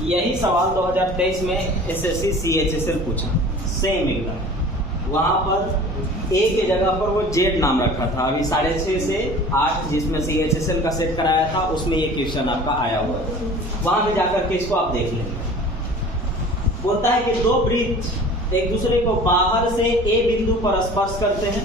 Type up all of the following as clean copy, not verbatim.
यही सवाल 2023 में एसएससी सीएचएसएल पूछा, सेम एकदम। वहाँ पर ए के जगह पर वो जेड नाम रखा था। अभी 6:30 से 8 जिसमें सीएचएसएल का सेट कराया था उसमें ये क्वेश्चन आपका आया हुआ था। वहाँ में जाकर के इसको आप देख लें। बोलता है कि दो वृत्त एक दूसरे को बाहर से ए बिंदु पर स्पर्श करते हैं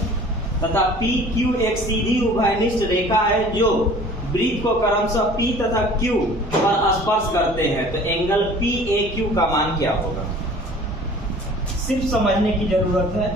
तथा पी क्यू एक सीधी उभयनिष्ठ रेखा है जो वृत्त को क्रमशः P तथा Q पर स्पर्श करते हैं, तो एंगल PAQ का मान क्या होगा? सिर्फ समझने की जरूरत है।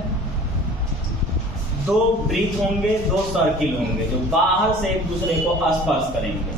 दो वृत्त होंगे, दो सर्किल होंगे जो बाहर से एक दूसरे को स्पर्श करेंगे।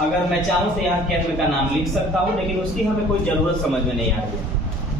अगर मैं चाहूं तो यहाँ केंद्र का नाम लिख सकता हूं, लेकिन उसकी हमें कोई जरूरत समझ में नहीं आ रही है।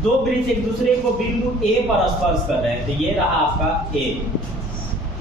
दो वृत्त एक दूसरे को बिंदु A पर स्पर्श कर रहे हैं, तो ये रहा आपका A,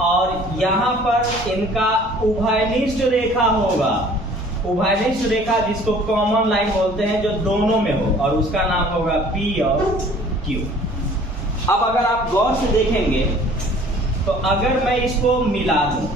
और यहाँ पर इनका उभयनिष्ठ रेखा होगा। उभयनिष्ठ रेखा जिसको कॉमन लाइन बोलते हैं, जो दोनों में हो, और उसका नाम होगा P और Q। अब अगर आप गौर से देखेंगे तो अगर मैं इसको मिला दूं,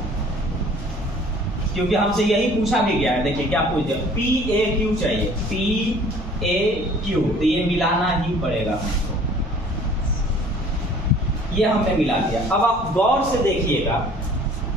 क्योंकि हमसे यही पूछा भी गया है, देखिए क्या पूछ दिया, PAQ चाहिए, PAQ, तो ये मिलाना ही पड़ेगा हमको। ये हमने मिला दिया। अब आप गौर से देखिएगा,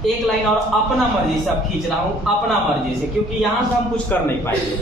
एक लाइन और अपना मर्जी से अब खींच रहा हूं, अपना मर्जी से, क्योंकि यहां से हम कुछ कर नहीं पाएंगे,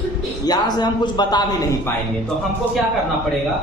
यहां से हम कुछ बता भी नहीं पाएंगे। तो हमको क्या करना पड़ेगा,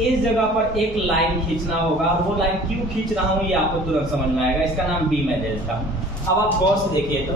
इस जगह पर एक लाइन खींचना होगा। वो लाइन क्यों खींच रहा हूं ये आपको तुरंत समझ में आएगा। इसका नाम B मैं दे देता हूं। अब आप गौर से देखिए, तो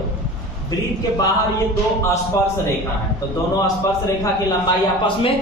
वृत्त के बाहर ये दो स्पर्श रेखा है, तो दोनों स्पर्श रेखा की लंबाई आपस में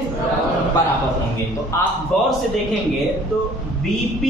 बराबर होंगे। तो आप गौर से देखेंगे तो BP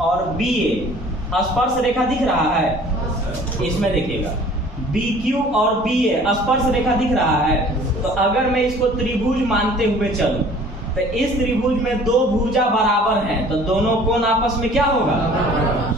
और BA स्पर्श रेखा दिख रहा है, इसमें देखिएगा BQ और BA स्पर्श रेखा दिख रहा है। तो अगर मैं इसको त्रिभुज मानते हुए चलूं, तो इस त्रिभुज में दो भुजा बराबर हैं, तो दोनों कोण आपस में क्या होगा,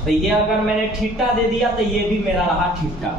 तो ये अगर मैंने थीटा दे दिया तो ये भी मेरा रहा थीटा।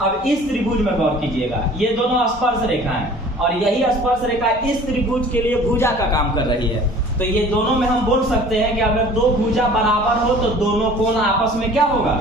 अब इस त्रिभुज में गौर कीजिएगा, ये दोनों स्पर्श रेखा हैं और यही स्पर्श रेखा इस त्रिभुज के लिए भुजा का काम कर रही है। तो ये दोनों में हम बोल सकते हैं कि अगर दो भुजा बराबर हो तो दोनों कोण आपस में क्या होगा,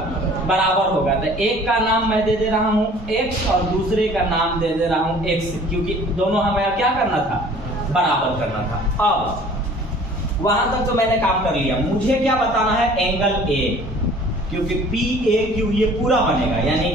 बराबर होगा। तो एक का नाम मैं दे दे रहा हूँ X और दूसरे का नाम दे दे रहा हूँ X, क्योंकि दोनों हमें क्या करना था, बराबर करना था। अब वहां तक तो मैंने काम कर लिया, मुझे क्या बताना है, एंगल A, क्योंकि PAQ ये पूरा बनेगा, यानी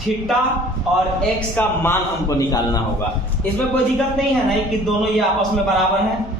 थीटा और X का मान हमको निकालना होगा। इसमें कोई दिक्कत नहीं है ना कि दोनों ये आपस में बराबर हैं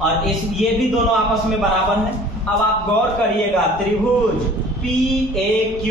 और ये भी दोनों आपस में बराबर हैं। अब आप गौर करिएगा, त्रिभुज PAQ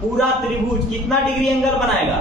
पूरा त्रिभुज कितना डिग्री एंगल बनाएगा,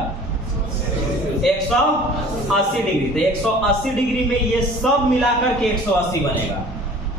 180 डिग्री। तो 180 डिग्री में ये सब मिलाकर के 180 बनेगा।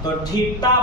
तो थीटा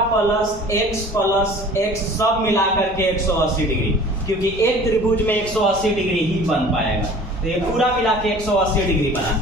प्लस x सब मिलाकर के 180 डिग्री, क्योंकि एक त्रिभुज में 180 डिग्री ही बन पाएगा। तो ये पूरा मिला के 180 डिग्री बना।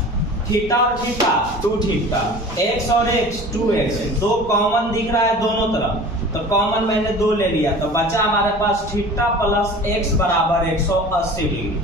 थीटा और थीटा 2 थीटा, x और x 2x, दो कॉमन दिख रहा है दोनों तरफ, तो कॉमन मैंने 2 ले लिया, तो बचा हमारे पास थीटा प्लस x बराबर 180 डिग्री।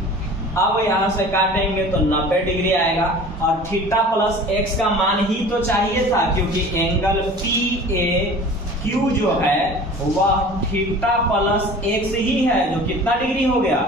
अब यहाँ से काटेंगे तो 90 डिग्री आएगा, और थीटा प्लस x का मान ही तो चाहिए था, क्योंकि एंगल PAQ जो है वह थीटा प्लस x ही है, जो कितना डिग्री हो गया,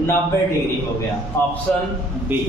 90 डिग्री हो गया। Option B.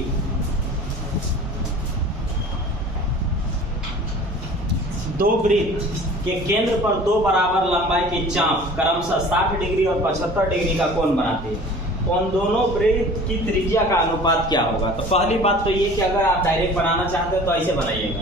दो वृत्त के केंद्र पर दो बराबर लंबाई की चाप क्रमशः 60 डिग्री और 75 डिग्री का कोण बनाती है। उन दोनों वृत्त की त्रिज्या का अनुपात क्या होगा? तो पहली बात तो ये कि अगर आप डायरेक्ट बनाना चाहते हैं तो ऐसे बनाइएगा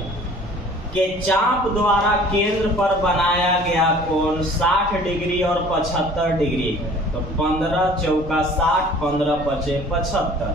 कि चाप द्वारा केंद्र पर बनाया गया कोण 60 डिग्री और 75 डिग्री है। तो 15 चौका 60, 15 पचे 75।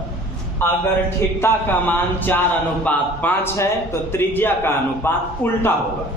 अगर थीटा का मान 4:5 है तो त्रिज्या का अनुपात उल्टा होगा।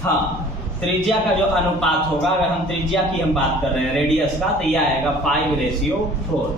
हाँ, त्रिज्या का जो अनुपात होगा, अगर हम त्रिज्या की हम बात कर रहे हैं रेडियस का, तो यह आएगा 5:4।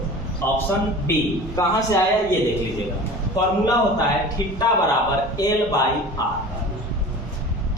Option B. कहां से आया ये देख लीजिएगा। फॉर्मूला होता है थीटा बराबर L/R।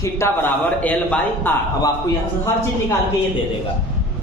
थीटा बराबर L/R। अब आपको यहाँ से हर चीज निकाल के ये दे देगा,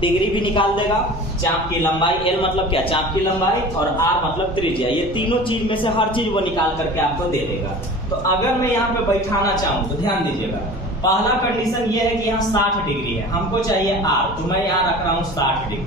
डिग्री भी निकाल देगा, चाप की लंबाई, L मतलब क्या, चाप की लंबाई, और R मतलब त्रिज्या। ये तीनों चीज में से हर चीज वो निकाल करके आपको दे देगा। तो अगर मैं यहाँ पे बैठाना चाहूँ तो ध्यान दीजिएगा, पहला कंडीशन ये है कि यहाँ 60 डिग्री है, हमको चाहिए R, तो मैं यहाँ रख रहा हूँ 60 डिग्री।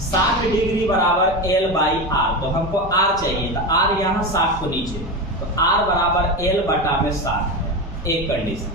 60 डिग्री बराबर L बाई R, तो हमको R चाहिए था, R यहाँ 60 को नीचे, तो R बराबर L बटा में 60 है, एक कंडीशन।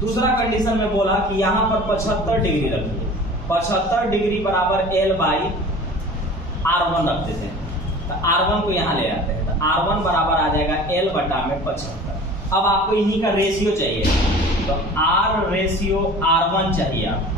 दूसरा कंडीशन में बोला कि यहाँ पर 75 डिग्री रखिए, 75 डिग्री बराबर L बाई R1 रखते थे, तो R1 को यहाँ ले आते हैं, तो R1 बराबर आ जाएगा L बटा में 75। अब आपको इन्हीं का रेशियो चाहिए, तो R रेशियो R1 चाहिए आपको,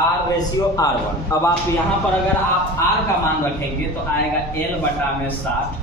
R रेशियो R1। अब आप यहाँ पर अगर आप R का मान रखेंगे तो आएगा L बटा में 60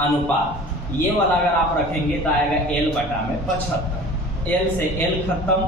अनुपात, ये वाला अगर आप रखेंगे तो आएगा L बटा में 75। L से L खत्म,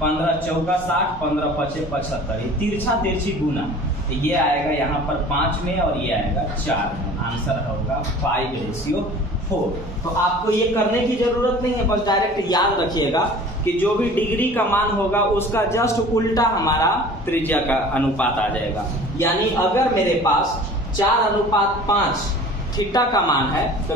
15 चौका 60, 15 पचे 75, ये तिरछा तिरछी गुना, तो ये आएगा यहाँ पर 5 में और ये आएगा 4 में, आंसर होगा 5:4। तो आपको ये करने की जरूरत नहीं है, बस डायरेक्ट याद रखिएगा कि जो भी डिग्री का मान होगा उसका जस्ट उल्टा हमारा त्रिज्या का अनुपात आ जाएगा। यानी अगर मेरे पास 4:5 थीटा का मान है तो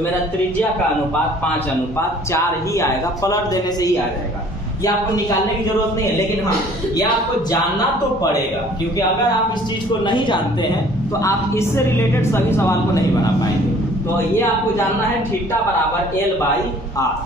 मेरा त्रिज्या का अनुपात 5:4 ही आएगा, पलट देने से ही आ जाएगा। ये आपको निकालने की जरूरत नहीं है, लेकिन हाँ ये आपको जानना तो पड़ेगा, क्योंकि अगर आप इस चीज को नहीं जानते हैं तो आप इससे रिलेटेड सभी सवाल को नहीं बना पाएंगे। तो ये आपको जानना है, थीटा बराबर L बाई R,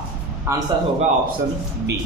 आंसर होगा ऑप्शन बी।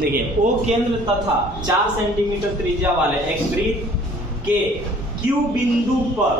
देखिए, ओ केंद्र तथा 4 सेंटीमीटर त्रिज्या वाले एक वृत्त के Q बिंदु पर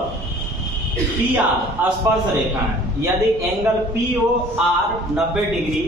PR स्पर्श रेखा है। यदि angle POR 90 degree,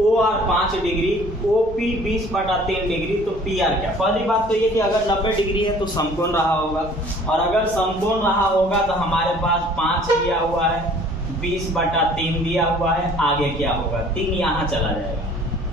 OR 5 degree, OP 20/3 degree, तो PR क्या? पहली बात तो ये कि अगर 90 डिग्री है तो समकोण रहा होगा, और अगर समकोण रहा होगा तो हमारे पास 5 दिया हुआ है, 20/3 दिया हुआ है, आगे क्या होगा? 3 यहाँ चला जाएगा,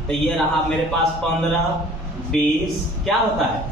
तो ये रहा मेरे पास 15, 20, क्या होता है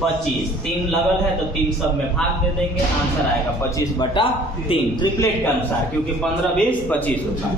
25, 3 लगल है तो 3 सब में भाग दे देंगे, आंसर आएगा 25/3 ट्रिपलेट के अनुसार, क्योंकि 15, 20, 25 होता है।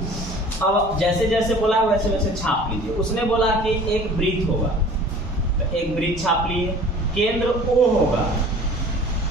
अब जैसे जैसे बोला वैसे वैसे छाप लीजिए। उसने बोला कि एक वृत्त होगा, तो एक वृत्त छाप लिए, केंद्र O होगा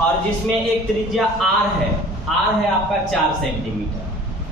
और जिसमें एक त्रिज्या R है, R है आपका 4 सेंटीमीटर।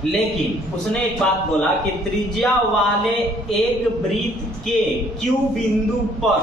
लेकिन उसने एक बात बोला कि त्रिज्या वाले एक वृत्त के Q बिंदु पर,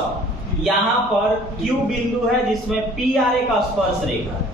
यहाँ पर Q बिंदु है जिसमें PR एक स्पर्श रेखा है,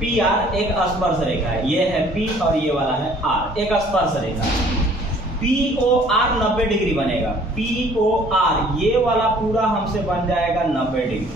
PR एक स्पर्श रेखा है, ये है P और ये वाला है R, एक स्पर्श रेखा है। POR 90 डिग्री बनेगा, POR ये वाला पूरा हमसे बन जाएगा 90 डिग्री।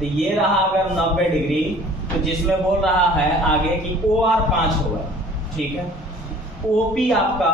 तो ये रहा अगर 90 डिग्री, तो जिसमें बोल रहा है आगे कि OR 5 होगा, ठीक है, OP आपका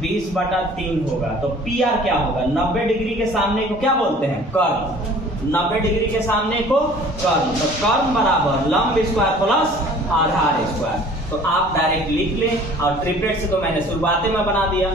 20/3 होगा, तो PR क्या होगा? 90 डिग्री के सामने को क्या बोलते हैं? कर्ण। 90 डिग्री के सामने को कर्ण, तो कर्ण बराबर लंब स्क्वायर प्लस आधार स्क्वायर। तो आप डायरेक्ट लिख लें, और ट्रिपलेट से तो मैंने शुरुआत में बना दिया,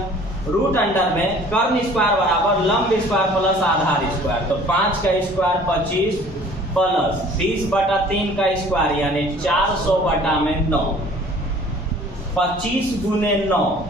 रूट अंडर में कर्ण स्क्वायर बराबर लंब स्क्वायर प्लस आधार स्क्वायर, तो 5 का स्क्वायर 25 प्लस 20/3 का स्क्वायर यानी 400/9, 25 गुने 9,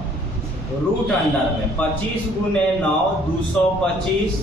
रूट अंडर में 25 गुने 9 225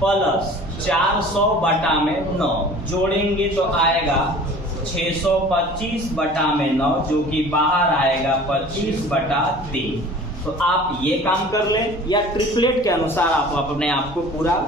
प्लस 400/9, जोड़ेंगे तो आएगा 625/9, जो कि बाहर आएगा 25/3। तो आप ये काम कर लें, या ट्रिपलेट के अनुसार आप अपने आप को पूरा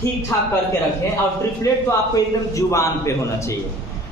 ठीक ठाक करके रखें। और ट्रिपलेट तो आपको एकदम जुबान पे होना चाहिए।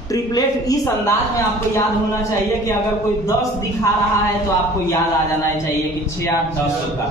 ट्रिपलेट इस अंदाज में आपको याद होना चाहिए कि अगर कोई 10 दिखा रहा है तो आपको याद आ जाना चाहिए कि 6 8 10 होगा।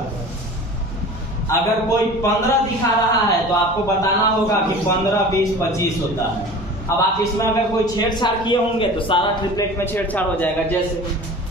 अगर कोई 15 दिखा रहा है तो आपको बताना होगा कि 15 20 25 होता है। अब आप इसमें अगर कोई छेड़छाड़ किए होंगे तो सारा ट्रिपलेट में छेड़छाड़ हो जाएगा। जैसे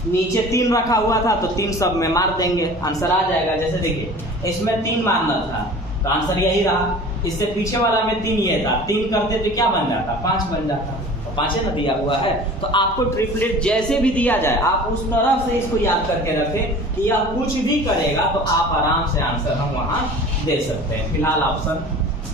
नीचे 3 रखा हुआ था तो 3 सब में मार देंगे, आंसर आ जाएगा। जैसे देखिए इसमें 3 मारना था तो आंसर यही रहा। इससे पीछे वाला में 3 ये था, 3 करते तो क्या बन जाता? 5 बन जाता। तो 5 ना दिया हुआ है, तो आपको ट्रिपलेट जैसे भी दिया जाए आप उस तरह से इसको याद करके रखें कि यह कुछ भी करेगा तो आप आराम से आंसर हम वहां दे सकते हैं। फिलहाल ऑप्शन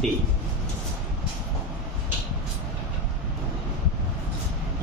डी।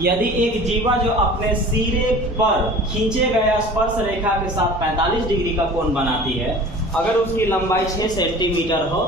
यदि एक जीवा जो अपने सिरे पर खींचे गए स्पर्श रेखा के साथ 45 डिग्री का कोण बनाती है, अगर उसकी लंबाई 6 सेंटीमीटर हो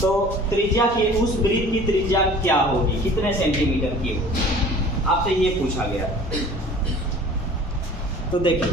तो त्रिज्या की उस वृत्त की त्रिज्या क्या होगी, कितने सेंटीमीटर की होगी? आपसे ये पूछा गया। तो देखिए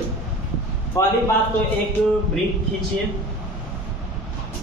पहली बात तो एक वृत्त खींचिए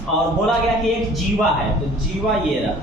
और बोला गया कि एक जीवा है, तो जीवा ये रहा।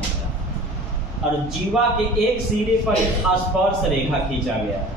और जीवा के एक सिरे पर एक स्पर्श रेखा खींचा गया है।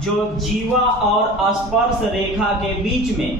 जो जीवा और स्पर्श रेखा के बीच में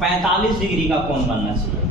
45 डिग्री का कोण बनना चाहिए।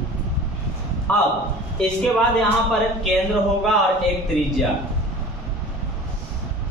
अब इसके बाद यहाँ पर एक केंद्र होगा और एक त्रिज्या।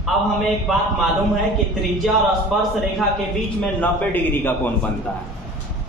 अब हमें एक बात मालूम है कि त्रिज्या और स्पर्श रेखा के बीच में 90 डिग्री का कोण बनता है।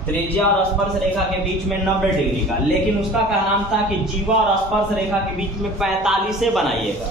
त्रिज्या और स्पर्श रेखा के बीच में 90 डिग्री का, लेकिन उसका कहना था कि जीवा और स्पर्श रेखा के बीच में 45 से बनाइएगा।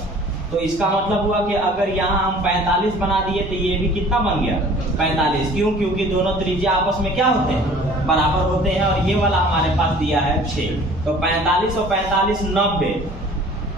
तो इसका मतलब हुआ कि अगर यहाँ हम 45 बना दिए तो ये भी कितना बन गया 45। क्यों? क्योंकि दोनों त्रिज्या आपस में क्या होते हैं, बराबर होते हैं। और ये वाला हमारे पास दिया है 6, तो 45 और 45 90।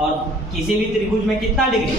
और किसी भी त्रिभुज में कितना डिग्री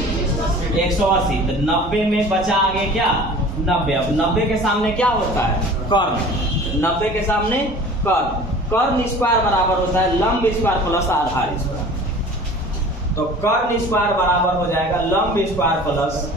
180, तो 90 में बचा आगे क्या 90। अब 90 के सामने क्या होता है कर्ण, 90 के सामने कर्ण। कर्ण स्क्वायर बराबर होता है लंब स्क्वायर प्लस आधार स्क्वायर। तो कर्ण स्क्वायर बराबर हो जाएगा लंब स्क्वायर प्लस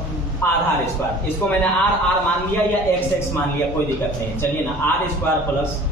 आधार स्क्वायर। इसको मैंने आर आर मान लिया या एक्स एक्स मान लिया, कोई दिक्कत नहीं। चलिए ना, R square plus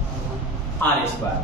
R square.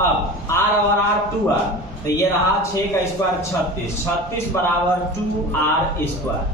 अब आर और आर 2r, तो ये रहा 6 का स्क्वायर 36, 36 बराबर 2r स्क्वायर।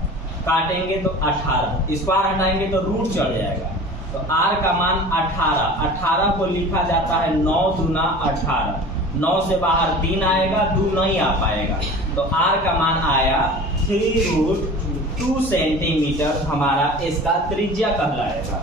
काटेंगे तो 18, स्क्वायर हटाएंगे तो रूट चढ़ जाएगा। तो r का मान 18, 18 को लिखा जाता है 9 दूना 18, 9 से बाहर 3 आएगा, 2 नहीं आ पाएगा। तो r का मान आया 3√2 सेंटीमीटर, हमारा इसका त्रिज्या कहलाएगा।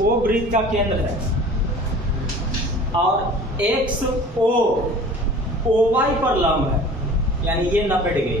O वृत्त का केंद्र है और एक्स ओ OY पर लंब है, यानी ये 90 डिग्री।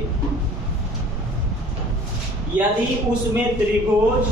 यदि उसमें त्रिभुज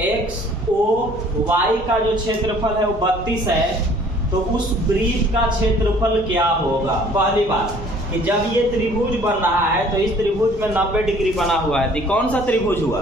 XOY का जो क्षेत्रफल है वो 32 है, तो उस वृत्त का क्षेत्रफल क्या होगा? पहली बात कि जब ये त्रिभुज बन रहा है तो इस त्रिभुज में 90 डिग्री बना हुआ है, तो कौन सा त्रिभुज हुआ?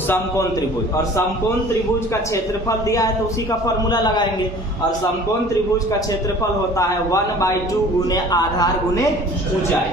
समकोण त्रिभुज। और समकोण त्रिभुज का क्षेत्रफल दिया है तो उसी का फॉर्मूला लगाएंगे। और समकोण त्रिभुज का क्षेत्रफल होता है 1/2 गुने आधार गुने ऊंचाई।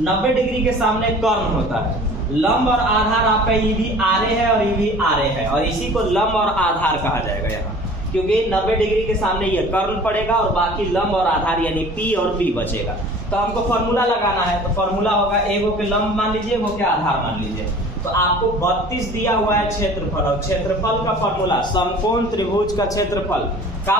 90 डिग्री के सामने कर्ण होता है। लंब और आधार आपका ये भी आरे है और ये भी आरे है, और इसी को लंब और आधार कहा जाएगा यहाँ, क्योंकि 90 डिग्री के सामने ये कर्ण पड़ेगा और बाकी लंब और आधार यानी P और P बचेगा। तो हमको फॉर्मूला लगाना है, तो फॉर्मूला होगा एगो के लंब मान लीजिए, एगो के आधार मान लीजिए। तो आपको 32 दिया हुआ है क्षेत्रफल, और क्षेत्रफल का फॉर्मूला समकोण त्रिभुज का क्षेत्रफल का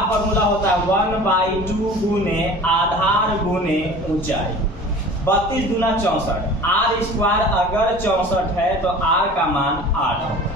फॉर्मूला होता है 1/2 गुने आधार गुने ऊंचाई। 32 दूना 64, आर स्क्वायर अगर 64 है तो आर का मान 8 होगा।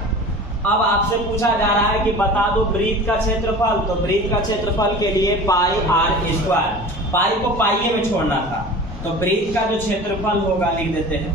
अब आपसे पूछा जा रहा है कि बता दो वृत्त का क्षेत्रफल, तो वृत्त का क्षेत्रफल के लिए पाई आर स्क्वायर, पाई को पाइये में छोड़ना था। तो वृत्त का जो क्षेत्रफल होगा लिख देते हैं,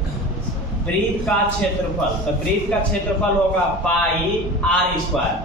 वृत्त का क्षेत्रफल, तो वृत्त का क्षेत्रफल होगा पाई आर स्क्वायर,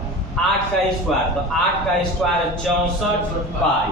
8 का स्क्वायर, तो 8 का स्क्वायर 64 पाई।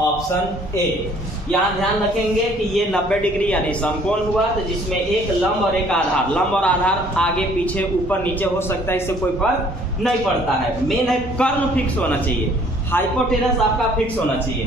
Option A. यहाँ ध्यान रखेंगे कि ये 90 डिग्री यानी समकोण हुआ, तो जिसमें एक लंब और एक आधार, लंब और आधार आगे पीछे ऊपर नीचे हो सकता है, इससे कोई फर्क नहीं पड़ता है। मेन है कर्ण फिक्स होना चाहिए, हाइपोटेनस आपका फिक्स होना चाहिए।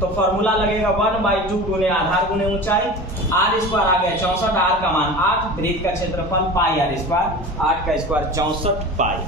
तो फॉर्मूला लगेगा 1/2 गुने आधार गुने ऊंचाई, आर स्क्वायर आ गया 64, आर का मान 8, वृत्त का क्षेत्रफल पाई आर स्क्वायर, 8 का स्क्वायर 64 पाई।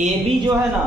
ए बी जो है ना,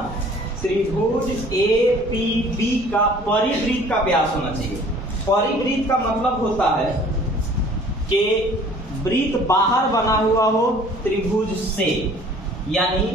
त्रिभुज APB का परिवृत्त का व्यास होना चाहिए। परिवृत्त का मतलब होता है कि वृत्त बाहर बना हुआ हो त्रिभुज से, यानी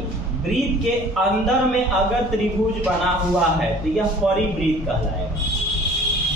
वृत्त के अंदर में अगर त्रिभुज बना हुआ है तो यह परिवृत्त कहलाएगा,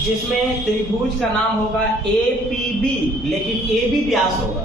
जिसमें त्रिभुज का नाम होगा APB, लेकिन AB व्यास होगा।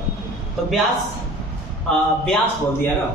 तो व्यास व्यास बोल दिया ना,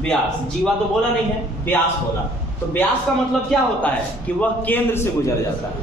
व्यास, जीवा तो बोला नहीं है, व्यास बोला। तो व्यास का मतलब क्या होता है कि वह केंद्र से गुजर जाता है।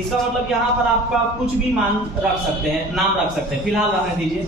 इसका मतलब यहाँ पर आपका कुछ भी मान रख सकते हैं, नाम रख सकते हैं। फिलहाल रहने दीजिए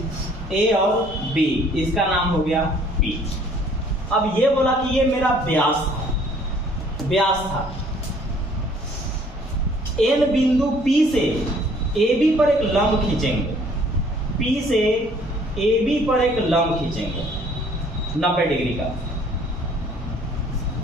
A और B, इसका नाम हो गया P। अब ये बोला कि ये मेरा व्यास था, व्यास था। N बिंदु P से AB पर एक लंब खींचेंगे, P से AB पर एक लंब खींचेंगे 90 डिग्री का,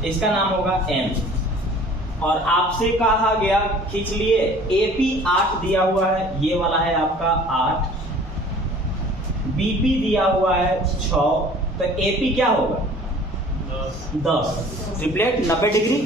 इसका नाम होगा M। और आपसे कहा गया खींच लिए, AP 8 दिया हुआ है, ये वाला है आपका 8, BP दिया हुआ है 6, तो AP क्या होगा 10 ट्रिपलेट 90 डिग्री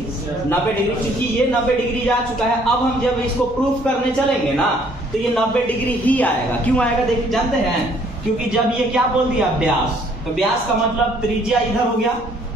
90 डिग्री, क्योंकि ये 90 डिग्री जा चुका है। अब हम जब इसको प्रूफ करने चलेंगे ना तो ये 90 डिग्री ही आएगा। क्यों आएगा देखिए, जानते हैं, क्योंकि जब ये क्या बोल दिया व्यास, तो व्यास का मतलब त्रिज्या इधर हो गया,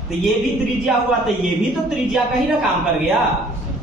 तो ये भी त्रिज्या हुआ, तो ये भी तो त्रिज्या का ही ना काम कर गया।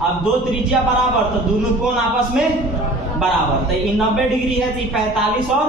अब दो त्रिज्या बराबर तो दोनों कोण आपस में बराबर, तो ये 90 डिग्री है, तो 45 और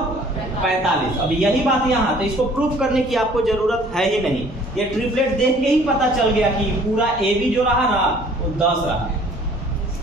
45। अब यही बात यहाँ, तो इसको प्रूफ करने की आपको जरूरत है ही नहीं। ये ट्रिपलेट देख के ही पता चल गया कि पूरा ए बी जो रहा ना वो 10 रहा।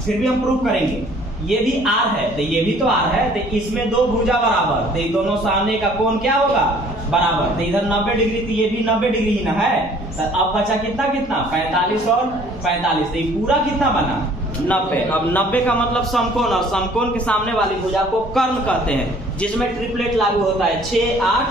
फिर भी हम प्रूफ करेंगे। ये भी आर है, तो ये भी तो आर है, तो इसमें दो भुजा बराबर, तो ये दोनों सामने का कोण क्या होगा बराबर, तो इधर 90 डिग्री, तो ये भी 90 डिग्री ही ना है। तो अब बचा कितना कितना 45 और 45, तो ये पूरा कितना बना 90। अब 90 का मतलब समकोण, और समकोण के सामने वाली भुजा को कर्ण कहते हैं, जिसमें ट्रिपलेट लागू होता है 6, 8,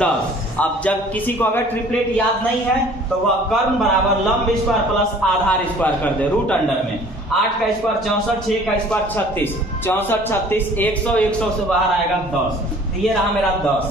10। अब जब किसी को अगर ट्रिपलेट याद नहीं है तो वह कर्ण बराबर लंब स्क्वायर प्लस आधार स्क्वायर कर दे रूट अंडर में। 8 का स्क्वायर 64, 6 का स्क्वायर 36, 64 36 100, 100 से बाहर आएगा 10, तो ये रहा मेरा 10।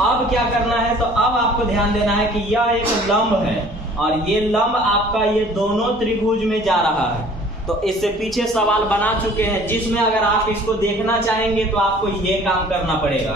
अब क्या करना है, तो अब आपको ध्यान देना है कि यह एक लंब है और ये लंब आपका ये दोनों त्रिभुज में जा रहा है। तो इससे पीछे सवाल बना चुके हैं, जिसमें अगर आप इसको देखना चाहेंगे तो आपको ये काम करना पड़ेगा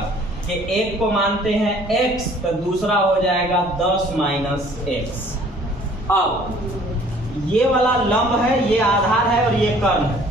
कि एक को मानते हैं x, तो दूसरा हो जाएगा 10 माइनस x। अब ये वाला लंब है, ये आधार है और ये कर्ण है,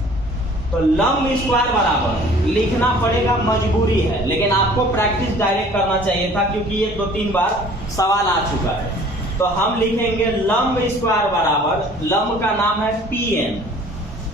तो लंब स्क्वायर बराबर लिखना पड़ेगा, मजबूरी है, लेकिन आपको प्रैक्टिस डायरेक्ट करना चाहिए था, क्योंकि ये 2-3 बार सवाल आ चुका है। तो हम लिखेंगे लंब स्क्वायर बराबर, लंब का नाम है pn,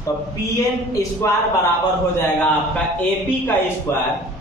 तो pn स्क्वायर बराबर हो जाएगा आपका ap का स्क्वायर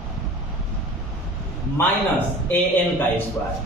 माइनस an का स्क्वायर।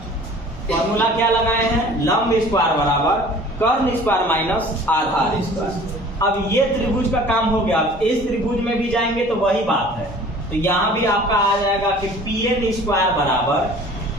फॉर्मूला क्या लगाए हैं, लंब स्क्वायर बराबर कर्ण स्क्वायर माइनस आधार स्क्वायर। अब ये त्रिभुज का काम हो गया। अब इस त्रिभुज में भी जाएंगे तो वही बात है, तो यहाँ भी आपका आ जाएगा कि pn स्क्वायर बराबर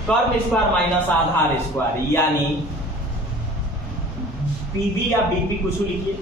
कर्ण स्क्वायर माइनस आधार स्क्वायर, यानी pb या bp कुछ लिखिए,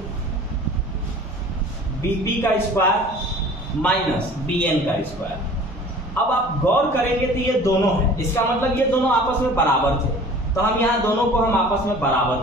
bp का स्क्वायर माइनस bn का स्क्वायर। अब आप गौर करेंगे तो ये दोनों है, इसका मतलब ये दोनों आपस में बराबर थे, तो हम यहाँ दोनों को हम आपस में बराबर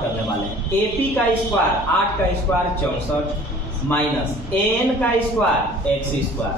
करने वाले हैं। AP का स्क्वायर 8 का स्क्वायर 64 माइनस AN का स्क्वायर x स्क्वायर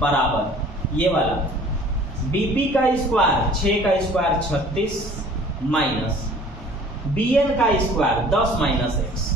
बराबर ये वाला BP का स्क्वायर 6 का स्क्वायर 36 माइनस BN का स्क्वायर 10 माइनस x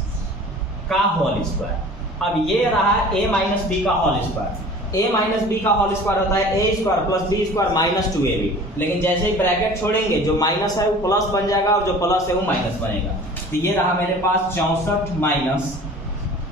का होल स्क्वायर। अब ये रहा A माइनस B का whole square. a minus B का होल स्क्वायर होता है a square plus B square minus 2ab, लेकिन जैसे ही ब्रैकेट छोड़ेंगे जो माइनस है वो प्लस बन जाएगा और जो प्लस है वो माइनस बनेगा। तो ये रहा मेरे पास 64 माइनस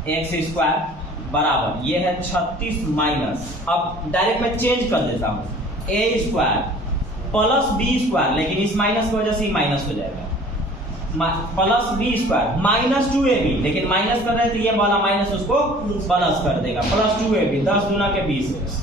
एक्स स्क्वायर बराबर ये है 36 माइनस, अब डायरेक्ट मैं चेंज कर देता हूँ, a square plus B square, लेकिन इस माइनस की वजह से माइनस हो जाएगा, plus B square minus 2ab, लेकिन माइनस कर रहे थे ये वाला माइनस उसको प्लस कर देगा, प्लस 2ab 10 दूना के 20।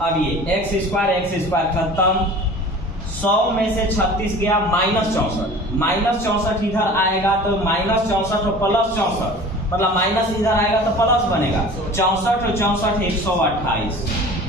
अब ये x स्क्वायर खत्म, 100 में से 36 गया माइनस 64 इधर आएगा तो माइनस 64 और प्लस 64 मतलब माइनस इधर आएगा तो प्लस बनेगा, 64 और 64 128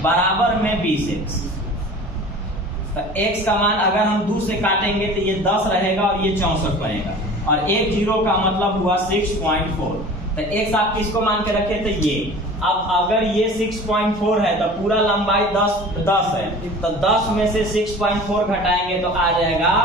बराबर में 20x। तो x का मान अगर हम 2 से काटेंगे तो ये 10 रहेगा और ये 64 बनेगा, और 1 0 का मतलब हुआ 6.4। तो x आप किसको मान के रखे थे ये, अब अगर ये 6.4 है तो पूरा लंबाई 10 है, तो 10 में से 6.4 घटाएंगे तो आ जाएगा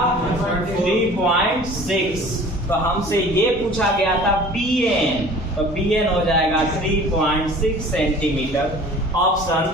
3.6। तो हमसे ये पूछा गया था pn, तो pn हो जाएगा 3.6 सेंटीमीटर, ऑप्शन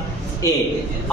ए।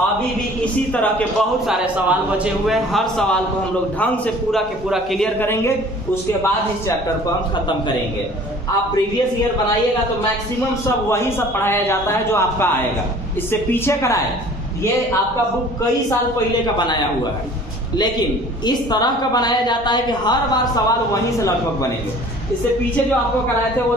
अभी भी इसी तरह के बहुत सारे सवाल बचे हुए हैं, हर सवाल को हम लोग ढंग से पूरा के पूरा क्लियर करेंगे, उसके बाद इस चैप्टर को हम खत्म करेंगे। आप प्रीवियस ईयर बनाइएगा तो मैक्सिमम सब वही सब पढ़ाया जाता है जो आपका आएगा, इससे पीछे कराए ये आपका बुक कई साल पहले का बनाया हुआ है, लेकिन इस तरह का बनाया जाता है कि हर बार सवाल वहीं से लगभग बनेंगे। इससे पीछे जो आपको कराए थे वो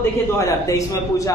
देखिए 2023 में पूछा,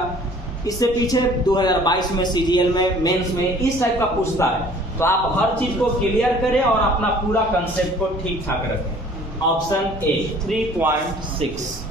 इससे पीछे 2022 में सीजीएल में मेंस में इस टाइप का पूछता है। तो आप हर चीज को क्लियर करें और अपना पूरा कंसेप्ट को ठीक ठाक रखें। Option A 3.6।